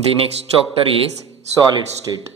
The next chapter is solid state.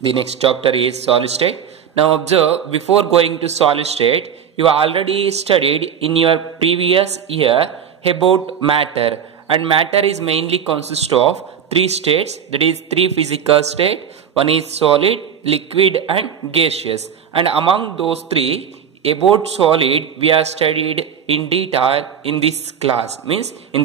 The next chapter is solid state. Now observe, before going to solid state, you already studied in your previous year about matter, and matter is mainly consist of three states, that is three physical state. One is solid, liquid and gaseous, and among those three, about solid we are studied in detail in this class, means in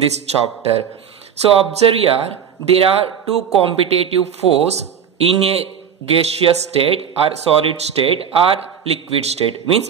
this chapter. So observe here, there are two competitive force in a gaseous state or solid state or liquid state, means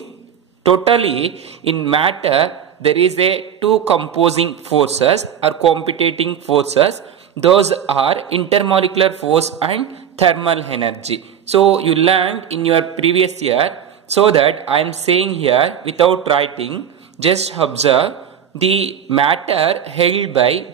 totally in matter there is a two composing forces or competing forces. Those are intermolecular force and thermal energy. So you learned in your previous year, so that I am saying here without writing, just observe the matter held by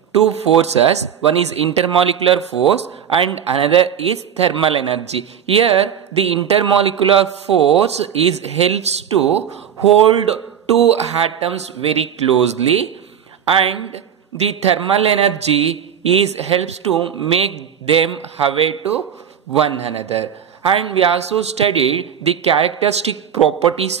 two forces. One is intermolecular force and another is thermal energy. Here the intermolecular force helps to hold two atoms very closely, and the thermal energy helps to make them away to one another. And we also studied the characteristic properties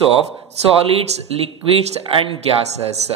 of solids, liquids and gases.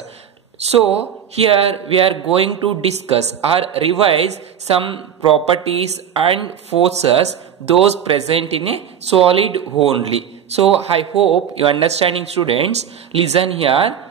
So here we are going to discuss or revise some properties and forces those present in a solid only. So I hope you understanding, students. Listen here.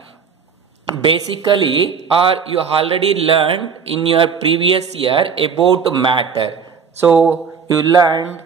Basically, or you already learned in your previous year about matter. So you learned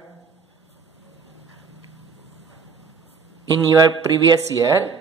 in your previous year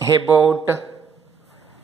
about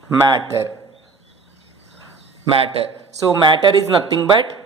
matter. So matter is nothing but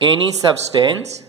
any substance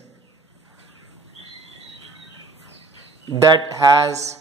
that has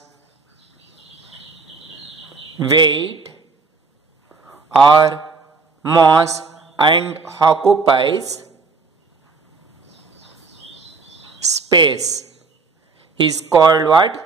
weight or mass and occupies space is called what?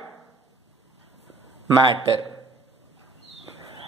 Matter.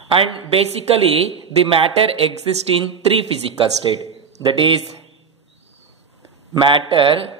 And basically the matter exists in three physical states. That is, matter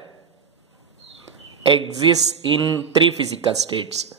exists in three physical states.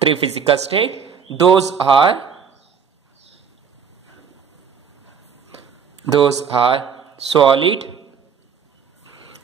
Three physical states. Those are solid,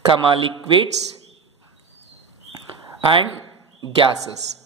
liquids and gases.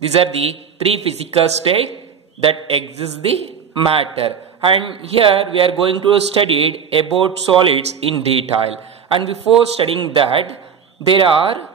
These are the three physical states that exist the matter. And here we are going to study about solids in detail. And before studying that, there are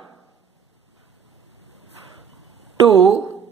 two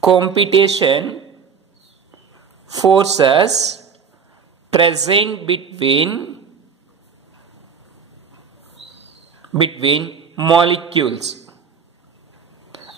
competition forces present between molecules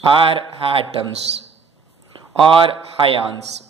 or atoms or ions.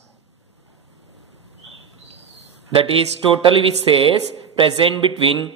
That is, totally we says present between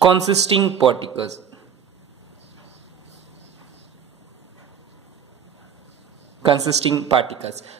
consisting particles.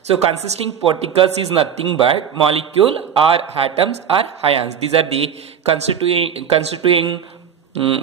So consisting particles is nothing but molecule or atoms or ions. These are the constituting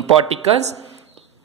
particles.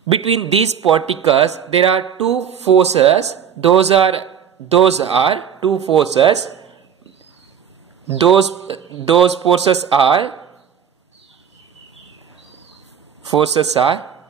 Between these particles there are two forces. Those are two forces. Those forces are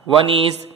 one is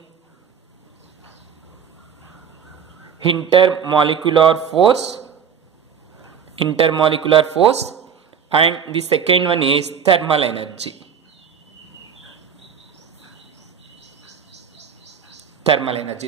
intermolecular force, and the second one is thermal energy.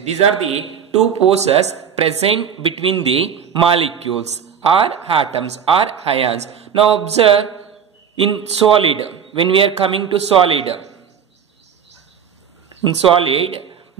These are the two forces present between the molecules are atoms or ions. Now observe in solid, when we are coming to solid, in solid,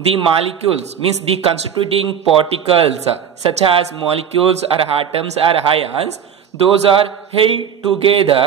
the molecules means the constituting particles such as molecules or atoms or ions, those are held together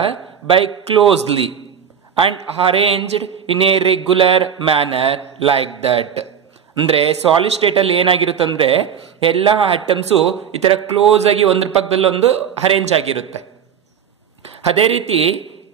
by closely and arranged in a regular manner like that. ಅಂದ್ರೆ solid state ಅಲ್ಲಿ ಏನಾಗಿರುತ್ತೆ ಅಂದ್ರೆ ಎಲ್ಲಾ ಆಟಮ್ಸು ಈ ತರ ಕ್ಲೋಸ್ ಆಗಿ ಒಂದ್ರ ಪಕ್ಕದಲ್ಲಿ ಒಂದು ಅರೇಂಜ್ ಆಗಿರುತ್ತೆ. ಅದೇ ರೀತಿ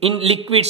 in liquid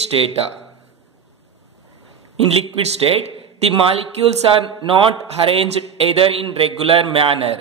state, the molecules are not arranged either in regular manner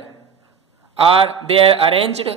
or they are arranged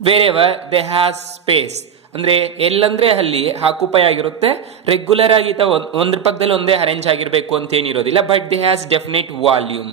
wherever they have space. ಅಂದ್ರೆ ಎಲ್ಲಂದ್ರೆ ಅಲ್ಲಿ ಆಕ್ಯುಪೈ ಆಗಿರುತ್ತೆ. ರೆಗ್ಯುಲರ್ ಆಗಿ ಒಂದ್ರ ಪಕ್ಕದಲ್ಲಿ ಒಂದೇ ಅರೇಂಜ್ ಆಗಿರಬೇಕು ಅಂತ ಏನಿರೋದಿಲ್ಲ. But they has definite volume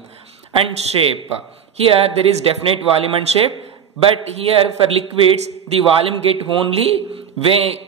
and shape. Here there is definite volume and shape. But here for liquids, the volume get only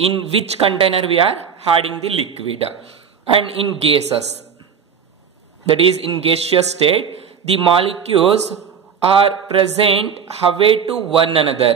in which container we are adding the liquid. And in gases, that is in gaseous state, the molecules are present away to one another.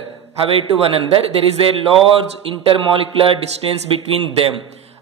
There is a large intermolecular distance between them.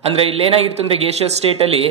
ಅಂದ್ರೆ ಇಲ್ಲೇನಾಗಿರುತ್ತೆ ಅಂದ್ರೆ gaseous state ಅಲ್ಲಿ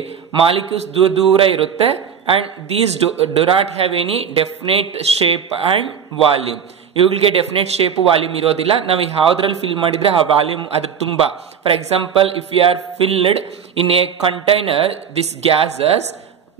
molecules ದೂರ ಇರುತ್ತೆ and these do not have any definite shape and volume. ಇವುಗಳಿಗೆ definite shape volume ಇರೋದಿಲ್ಲ. ನಾವು ಯಾವ್ದ್ರಲ್ಲಿ ಫಿಲ್ ಮಾಡಿದ್ರೆ ಆ ವಾಲ್ಯೂಮ್ ಅದ್ರ ತುಂಬಾ. For example, if you are filled in a container this gases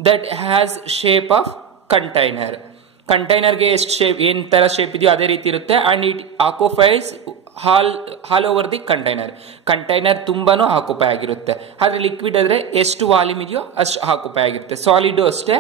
that has shape of container. ಕಂಟೈನರ್ಗೆ ಎಷ್ಟು ಶೇಪ್ ಏನ್ ತರ ಶೇಪ್ ಇದೆಯೋ ಅದೇ ರೀತಿ ಇರುತ್ತೆ and it occupies whole over the container. Container ತುಂಬಾನು ಆಕ್ಯುಪೈ ಆಗಿರುತ್ತೆ. ಆದ್ರೆ ಲಿಕ್ವಿಡ್ ಆದ್ರೆ ಎಷ್ಟು ವಾಲ್ಯೂಮ್ ಇದೆಯೋ ಅಷ್ಟು ಆಕ್ಯುಪೈ ಆಗಿರುತ್ತೆ. ಸಾಲಿಡ್ ಅಷ್ಟೇ,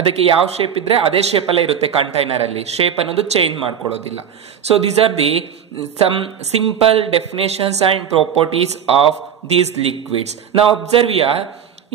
ಅದಕ್ಕೆ ಯಾವ ಶೇಪ್ ಇದ್ರೆ ಅದೇ ಶೇಪ್ ಅಲ್ಲೇ ಇರುತ್ತೆ ಕಂಟೈನರ್ ಅಲ್ಲಿ. ಶೇಪ್ ಅನ್ನೋದು ಚೇಂಜ್ ಮಾಡ್ಕೊಳ್ಳೋದಿಲ್ಲ. So these are the some simple definitions and properties of these liquids. ನಾವು observe here,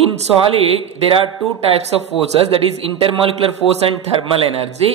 in solid there are two types of forces, that is intermolecular force and thermal energy.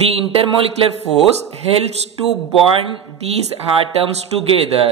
The intermolecular force helps to bond these atoms together.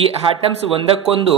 ಈ atoms ಒಂದಕ್ಕೊಂದು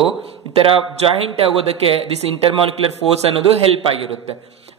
ಈ ತರ joint ಆಗೋದಕ್ಕೆ this intermolecular force ಅನ್ನೋದು help ಆಗಿರುತ್ತೆ.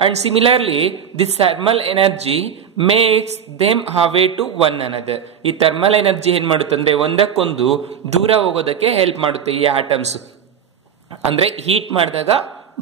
And similarly this thermal energy makes them away to one another. ಈ thermal energy ಏನ್ ಮಾಡುತ್ತೆ ಅಂದ್ರೆ ಒಂದಕ್ಕೊಂದು ದೂರ ಹೋಗೋದಕ್ಕೆ ಹೆಲ್ಪ್ ಮಾಡುತ್ತೆ ಈ ಆಟಮ್ಸ್. ಅಂದ್ರೆ ಹೀಟ್ ಮಾಡಿದಾಗ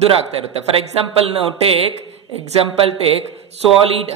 ದೂರ ಆಗ್ತಾ ಇರುತ್ತೆ. ಫಾರ್ ಎಕ್ಸಾಂಪಲ್ ನಾವು ಟೇಕ್ ಸಾಲಿಡ್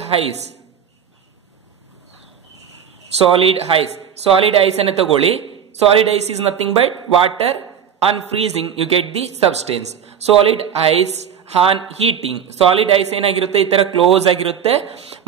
ಐಸ್ ಅನ್ನು ತಗೊಳ್ಳಿ. Solid ice is nothing but water on freezing you get the substance. Solid ice on heating, solid ice ಏನಾಗಿರುತ್ತೆ ಈ ತರ ಕ್ಲೋಸ್ ಆಗಿರುತ್ತೆ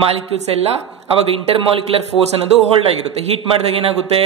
ಮಾಲಿಕ್ಯೂಲ್ಸ್ ಎಲ್ಲ. ಅವಾಗ ಇಂಟರ್ಮಾಲಿಕ್ಯುಲರ್ ಫೋರ್ಸ್ ಅನ್ನೋದು ಹೋಲ್ಡ್ ಆಗಿರುತ್ತೆ. ಹೀಟ್ ಮಾಡಿದಾಗ ಏನಾಗುತ್ತೆ,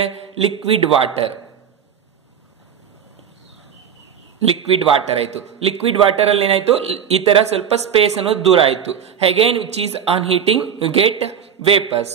ಲಿಕ್ವಿಡ್ ವಾಟರ್ ಆಯ್ತು. ಲಿಕ್ವಿಡ್ ವಾಟರ್ ಅಲ್ಲಿ ಏನಾಯ್ತು, ಈ ತರ ಸ್ವಲ್ಪ ಸ್ಪೇಸ್ ಅನ್ನೋದು ದೂರ ಆಯ್ತು. Again which is on heating you get vapours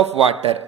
of water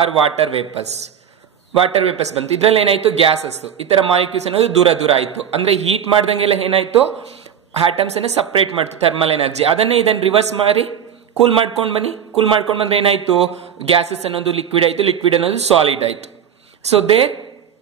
R water vapours ಬಂತು. ಇದ್ರಲ್ಲಿ ಏನಾಯ್ತು, ಗ್ಯಾಸಸ್. ಈ ತರ ಮಾಲಿಕ್ಯೂಲ್ಸ್ ಅನ್ನೋದು ದೂರ ಆಯ್ತು. ಅಂದ್ರೆ ಹೀಟ್ ಮಾಡ್ದಂಗೆಲ್ಲ ಏನಾಯ್ತು, ಆಟಮ್ಸ್ ಅನ್ನ ಸಪರೇಟ್ ಮಾಡ್ತು ಥರ್ಮಲ್ ಎನರ್ಜಿ. ಇದನ್ನ ರಿವರ್ಸ್ ಮಾಡಿ ಕೂಲ್ ಮಾಡ್ಕೊಂಡ್ ಬಂದ್ರೆ ಏನಾಯ್ತು, ಗ್ಯಾಸಸ್ ಅನ್ನೋದು ಲಿಕ್ವಿಡ್ ಆಯ್ತು, ಲಿಕ್ವಿಡ್ ಅನ್ನೋದು ಸಾಲಿಡ್ ಆಯ್ತು. So there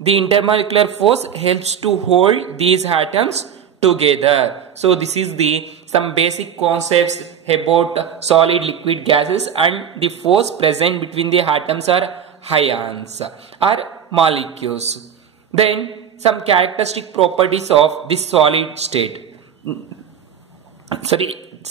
the intermolecular force helps to hold these atoms together. So this is the some basic concepts about solid, liquid, gases and the force present between the atoms or ions or molecules. Then some characteristic properties of this solid state.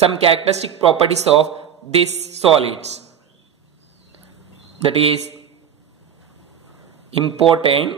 Some characteristic properties of these solids. That is important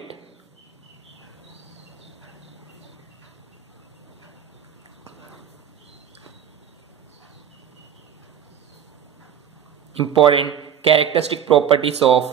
characteristic properties of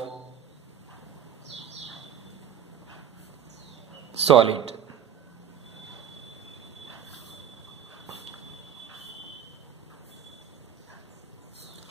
solid.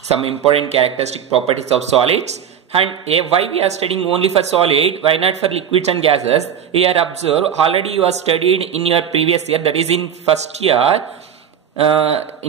Some important characteristic properties of solids. And why we are studying only for solid, why not for liquids and gases? Here observe, already you have studied in your previous year, that is in first year,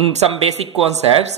in some basic concepts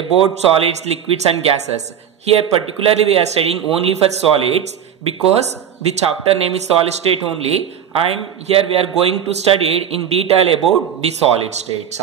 about solids, liquids and gases. Here particularly we are studying only for solids because the chapter name is solid state only, and here we are going to study in detail about the solid states.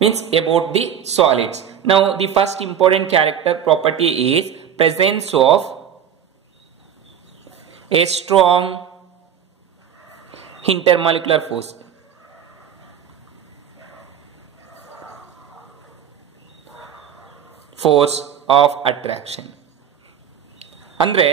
Means about the solids. Now the first important character property is presence of a strong intermolecular force. Force of attraction. ಅಂದ್ರೆ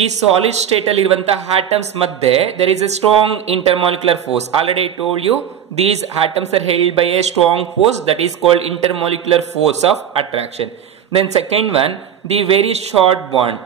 ಈ solid state ಅಲ್ಲಿ ಇರುವಂತಹ ಆಟಮ್ಸ್ ಮಧ್ಯೆ there is a strong intermolecular force. Already I told you these atoms are held by a strong force that is called intermolecular force of attraction. Then second one, the very short bond.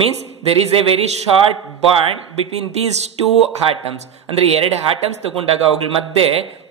Means there is a very short bond between these two atoms. ಅಂದ್ರೆ ಎರಡು ಆಟಮ್ಸ್ ತಗೊಂಡಾಗ ಅವುಗಳ ಮಧ್ಯೆ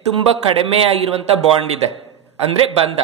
ತುಂಬಾ ಕಡಿಮೆ ಆಗಿರುವಂತ ಬಾಂಡ್ ಇದೆ, ಅಂದ್ರೆ ಬಂಧ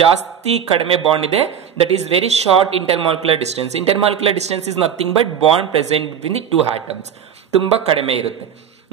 ಜಾಸ್ತಿ ಕಡಿಮೆ ಬಾಂಡ್ ಇದೆ. That is very short intermolecular distance. Intermolecular distance is nothing but bond present between the two atoms. ತುಂಬಾ ಕಡಿಮೆ ಇರುತ್ತೆ.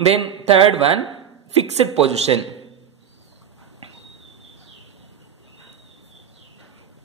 Then third one, fixed position.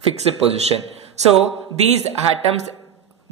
Fixed position. So these atoms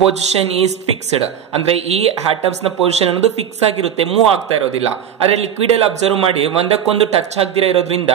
position is fixed. ಅಂದ್ರೆ ಈ ಆಟಮ್ಸ್ ನ ಪೊಸಿಷನ್ ಅನ್ನೋದು ಫಿಕ್ಸ್ ಆಗಿರುತ್ತೆ, ಮೂವ್ ಆಗ್ತಾ ಇರೋದಿಲ್ಲ. ಆದ್ರೆ ಲಿಕ್ವಿಡ್ ಅಲ್ಲಿ ಅಬ್ಸರ್ವ್ ಮಾಡಿ ಒಂದಕ್ಕೊಂದು ಟಚ್ ಆಗದಿರ ಇರೋದ್ರಿಂದ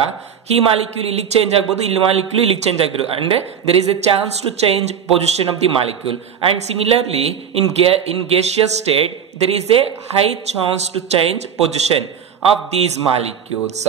ಈ ಮಾಲಿಕ್ಯೂಲ್ ಇಲ್ಲಿಗೆ ಚೇಂಜ್ ಆಗ್ಬೋದು, ಇಲ್ಲಿ ಮಾಲಿಕ್ಯೂಲ್ ಇಲ್ಲಿಗೆ ಚೇಂಜ್ ಆಗಿರೋ, ಅಂದ್ರೆ there is a chance to change position of the molecule. And similarly in gaseous state there is a high chance to change position of these molecules.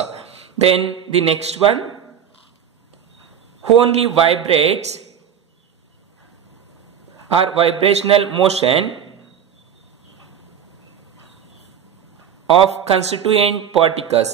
Then the next one, only vibrates or vibrational motion of constituent particles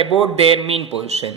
about their mean position.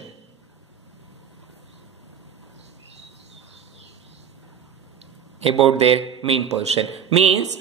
About their mean position means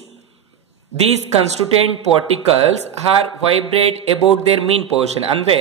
these constituent particles are vibrate about their mean position. ಅಂದ್ರೆ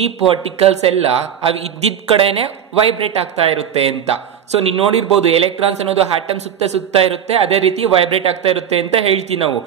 ಈ ಪಾರ್ಟಿಕಲ್ಸ್ ಎಲ್ಲ ಅವು ಇದ್ದಿದ್ದ ಕಡೆನೆ ವೈಬ್ರೇಟ್ ಆಗ್ತಾ ಇರುತ್ತೆ ಅಂತ. ಸೊ ನೀವು ನೋಡಿರ್ಬೋದು ಎಲೆಕ್ಟ್ರಾನ್ಸ್ ಅನ್ನೋದು ಆಟಮ್ ಸುತ್ತ ಇರುತ್ತೆ, ಅದೇ ರೀತಿ ವೈಬ್ರೇಟ್ ಆಗ್ತಾ ಇರುತ್ತೆ ಅಂತ ಹೇಳ್ತೀವಿ ನಾವು.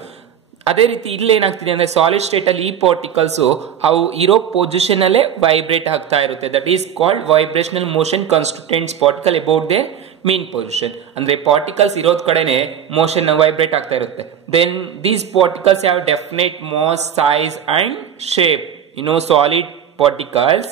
ಅದೇ ರೀತಿ ಇಲ್ಲಿ ಏನಾಗ್ತಿದೆ ಅಂದ್ರೆ ಸಾಲಿಡ್ ಸ್ಟೇಟ್ ಅಲ್ಲಿ ಈ ಪಾರ್ಟಿಕಲ್ಸ್ ಅವು ಇರೋ ಪೊಸಿಷನ್ ಅಲ್ಲೇ ವೈಬ್ರೇಟ್ ಆಗ್ತಾ ಇರುತ್ತೆ. That is called vibrational motion constituents particle about their mean position. ಅಂದ್ರೆ ಪಾರ್ಟಿಕಲ್ಸ್ ಇರೋದ್ ಕಡೆನೆ ಮೋಷನ್ ವೈಬ್ರೇಟ್ ಆಗ್ತಾ ಇರುತ್ತೆ. Then these particles have definite mass, size and shape. You know solid particles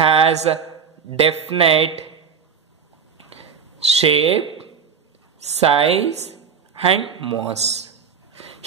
has definite shape, size and mass.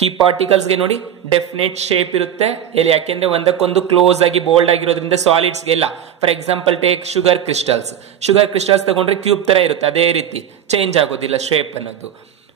ಈ particles ಗೆ ನೋಡಿ definite shape ಇರುತ್ತೆ ಇಲ್ಲಿ, ಯಾಕೆಂದ್ರೆ ಒಂದಕ್ಕೊಂದು ಕ್ಲೋಸ್ ಆಗಿ ಬೋಲ್ಡ್ ಆಗಿರೋದ್ರಿಂದ ಸಾಲಿಡ್ಸ್ ಗೆಲ್ಲ. For example take sugar crystals. Sugar crystals ತಗೊಂಡ್ರೆ ಕ್ಯೂಬ್ ತರ ಇರುತ್ತೆ, ಅದೇ ರೀತಿ ಚೇಂಜ್ ಆಗೋದಿಲ್ಲ ಶೇಪ್ ಅನ್ನೋದು.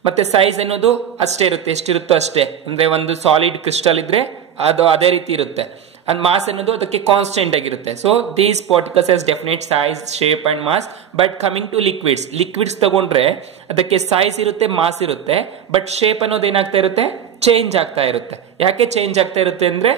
ಮತ್ತೆ ಸೈಜ್ ಅನ್ನೋದು ಅಷ್ಟೇ ಇರುತ್ತೆ, ಎಷ್ಟಿರುತ್ತೋ ಅಷ್ಟೇ. ಅಂದ್ರೆ ಒಂದು ಸಾಲಿಡ್ ಕ್ರಿಸ್ಟಲ್ ಇದ್ರೆ ಅದು ಅದೇ ರೀತಿ ಇರುತ್ತೆ. ಅಂಡ್ ಮಾಸ್ ಅನ್ನೋದು ಅದಕ್ಕೆ ಕಾನ್ಸ್ಟೆಂಟ್ ಆಗಿರುತ್ತೆ. So these particles has definite size, shape and mass. But coming to liquids ತಗೊಂಡ್ರೆ ಅದಕ್ಕೆ ಸೈಜ್ ಇರುತ್ತೆ, ಮಾಸ್ ಇರುತ್ತೆ, ಬಟ್ ಶೇಪ್ ಅನ್ನೋದು ಏನಾಗ್ತಾ ಇರುತ್ತೆ, ಚೇಂಜ್ ಆಗ್ತಾ ಇರುತ್ತೆ. ಯಾಕೆ ಚೇಂಜ್ ಆಗ್ತಾ ಇರುತ್ತೆ ಅಂದ್ರೆ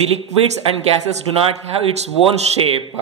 the liquids and gases do not have its own shape.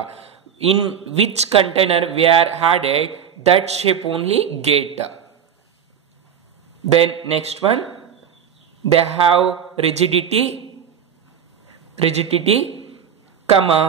In which container we are added, that shape only get. Then next one, they have rigidity, comma,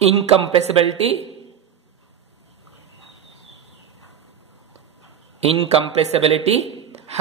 incompressibility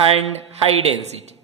and high density.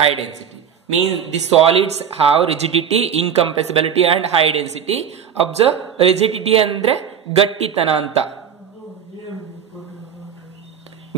High density means the solids have rigidity, incompressibility and high density. Observe, rigidity andre ಗಟ್ಟಿತನ ಅಂತ,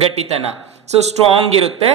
ಗಟ್ಟಿತನ. So strong ಇರುತ್ತೆ,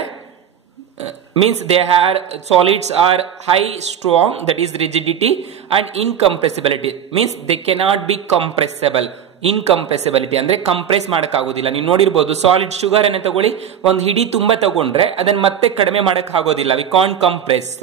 means they are solids are high strong, that is rigidity. And incompressibility means they cannot be compressible. ಇನ್ಕಂಪ್ರೆಸಿಬಿಲಿಟಿ ಅಂದ್ರೆ ಕಂಪ್ರೆಸ್ ಮಾಡಕ್ ಆಗೋದಿಲ್ಲ. ನೀವು ನೋಡಿರ್ಬೋದು ಸಾಲಿಡ್ ಶುಗರ್ ಅನ್ನ ತಗೊಳ್ಳಿ, ಒಂದು ಹಿಡಿ ತುಂಬಾ ತಗೊಂಡ್ರೆ ಅದನ್ನ ಮತ್ತೆ ಕಡಿಮೆ ಮಾಡಕ್ ಆಗೋದಿಲ್ಲ, we can't compress.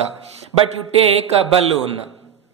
But you take a balloon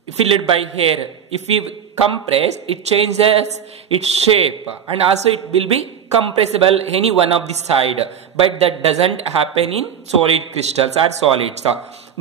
filled by air, if we compress it changes its shape and also it will be compressible any one of the side, but that doesn't happen in solid crystals or solids.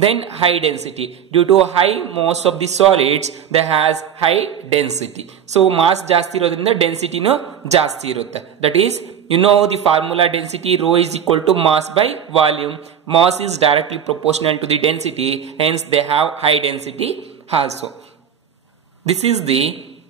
Then high density, due to high mass of the solids they has high density. So mass ಜಾಸ್ತಿ ಇರೋದ್ರಿಂದ density ನು ಜಾಸ್ತಿ ಇರುತ್ತೆ. That is, you know the formula density, rho is equal to mass by volume. Mass is directly proportional to the density, hence they have high density also. This is the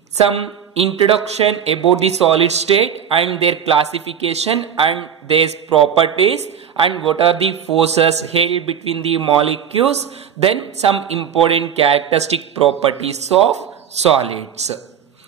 some introduction about the solid state and their classification and their properties and what are the forces held between the molecules, then some important characteristic properties of solids.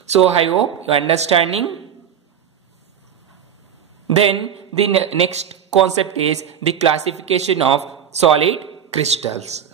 So I hope you are understanding. Then the next concept is the classification of solid crystals.